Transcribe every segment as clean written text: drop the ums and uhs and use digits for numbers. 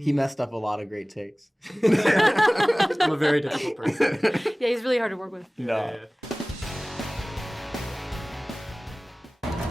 He messed up a lot of great takes. I'm a very difficult person. Yeah, he's really hard to work with. No.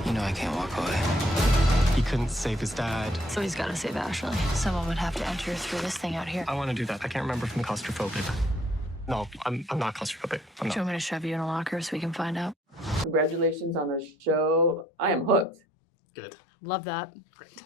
You know I can't walk away. He couldn't save his dad. So he's got to save Ashley. Someone would have to enter through this thing out here. I want to do that. I can't remember from the claustrophobic. No, I'm not claustrophobic. I'm Do you not. want me to shove you in a locker so we can find out? Congratulations on the show. I am hooked. Good. Love that. Great.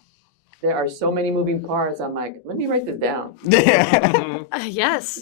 There are so many moving parts. I'm like, let me write this down. Yes.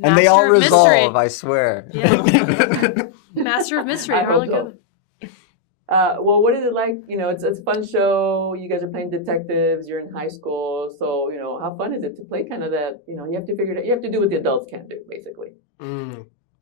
And they all Master of resolve, mystery. I swear. Yeah. Master of mystery, I hope Harlan so. Coben. Well, what is it like? You know, it's a fun show. You guys are playing detectives. You're in high school. So, you know, how fun is it to play kind of that, you know, you have to figure it out. You have to do what the adults can't do, basically.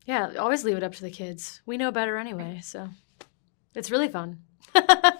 Yeah, always leave it up to the kids. We know better anyway, so it's really fun.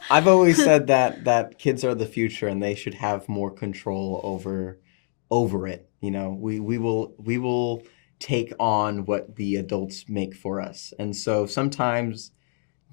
I've always said that kids are the future and they should have more control over it. You know, we will take on what the adults make for us. And so sometimes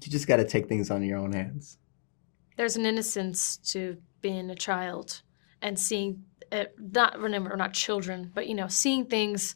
you just got to take things on your own hands. There's an innocence to being a child and seeing it, we're not children, but, you know, seeing things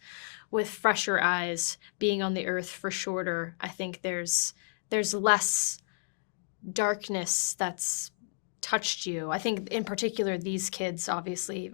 with fresher eyes, being on the earth for shorter. I think there's less darkness that's touched you. I think in particular these kids obviously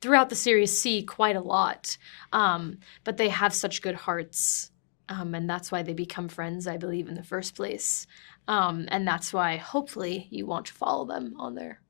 throughout the series see quite a lot, but they have such good hearts, and that's why they become friends, I believe, in the first place. And that's why hopefully you want to follow them on their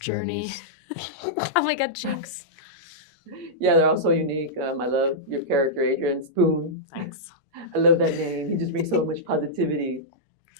journey. Oh my God, Jinx. Yeah, they're all so unique. I love your character, Adrian Spoon. Thanks. I love that name. He just brings so much positivity,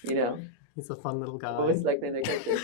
you know. He's a fun little guy. What was it like playing that character?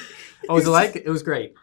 What was it like? It was great.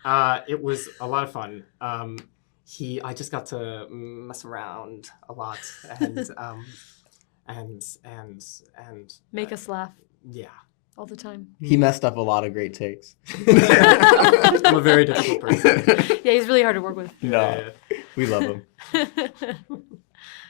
It was a lot of fun. I just got to mess around a lot and Make us laugh yeah. all the time. He messed up a lot of great takes. I'm a very difficult person. Yeah, he's really hard to work with. No, we love him.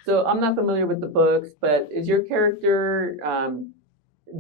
So I'm not familiar with the books, but is your character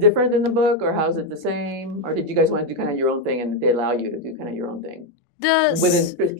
different in the book, or how's it the same? Or did you guys want to do kind of your own thing and they allow you to do kind of your own thing?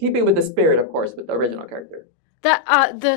Keeping with the spirit, of course, with the original character. The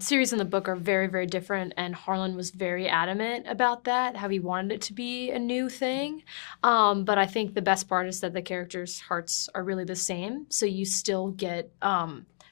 series and the book are very, very different, and Harlan was very adamant about that, how he wanted it to be a new thing. But I think the best part is that the characters' hearts are really the same, so you still get,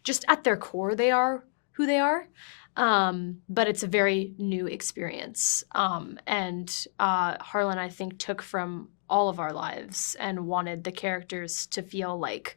just at their core, they are who they are. But it's a very new experience. And Harlan, I think, took from all of our lives and wanted the characters to feel like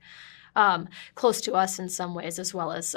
close to us in some ways, as well as,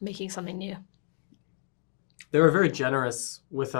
making something new. They were very generous with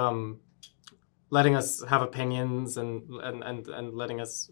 letting us have opinions and letting us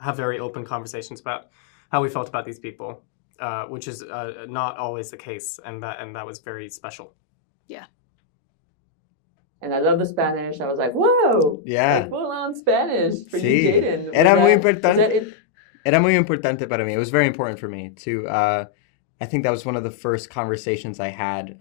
have very open conversations about how we felt about these people, which is not always the case, and that was very special. Yeah. And I love the Spanish. I was like, whoa! Yeah. Like full-on Spanish for you, Sí. Jaden. Era muy importante. Era muy importante para mí. It was very important for me to. I think that was one of the first conversations I had.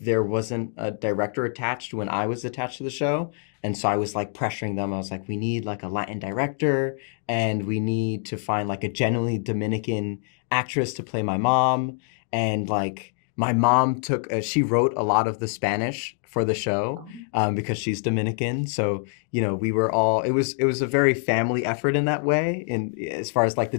There wasn't a director attached when I was attached to the show, and so I was like pressuring them. I was like, we need like a Latin director, and we need to find like a genuinely Dominican actress to play my mom. And like my mom she wrote a lot of the Spanish for the show because she's Dominican. So, we were all, it was a very family effort in that way, as far as like the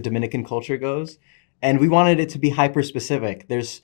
Dominican culture goes. And we wanted it to be hyper specific. There's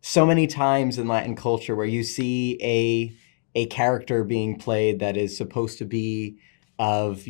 so many times in Latin culture where you see a character being played that is supposed to be of,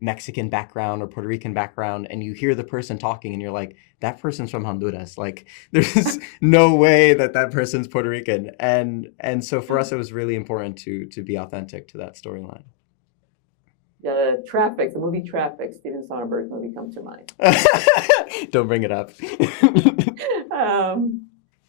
Mexican background or Puerto Rican background, and you hear the person talking and you're like, that person's from Honduras. Like, there's no way that person's Puerto Rican. And so for us, it was really important to be authentic to that storyline. Yeah, the movie Traffic, Steven Soderbergh's movie comes to mind. Don't bring it up.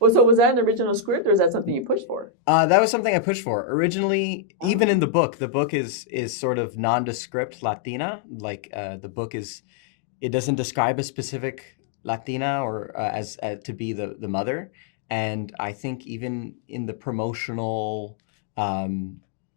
So was that an original script, or is that something you pushed for? That was something I pushed for. Originally, even in the book is sort of nondescript Latina. Like the book it doesn't describe a specific Latina or as to be the mother. And I think even in the promotional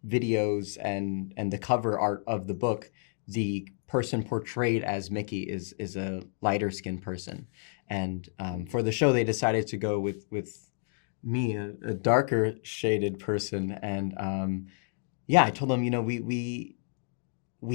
videos and the cover art of the book, the person portrayed as Mickey is a lighter skinned person. And for the show, they decided to go with me, a darker shaded person. And yeah, I told them, you know, we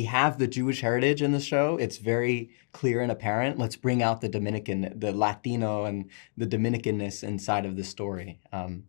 have the Jewish heritage in the show. It's very clear and apparent. Let's bring out the Dominican, the Latino and the Dominicanness inside of the story. And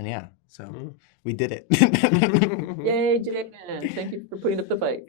yeah, so we did it. Yay, Jaden. Thank you for putting up the fight.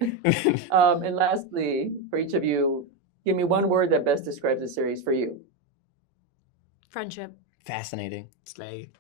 And lastly, for each of you, give me one word that best describes the series for you. Friendship. Fascinating. Slay.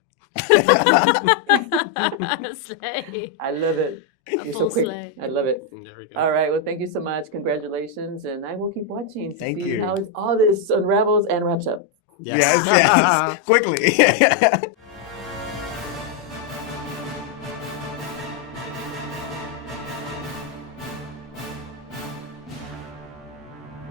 Slay. I love it. A You're full so quick. slay. I love it. There we go. All right. Well, thank you so much. Congratulations. And I will keep watching to Thank see you. how all this unravels and wraps up. Yes. Yes, quickly.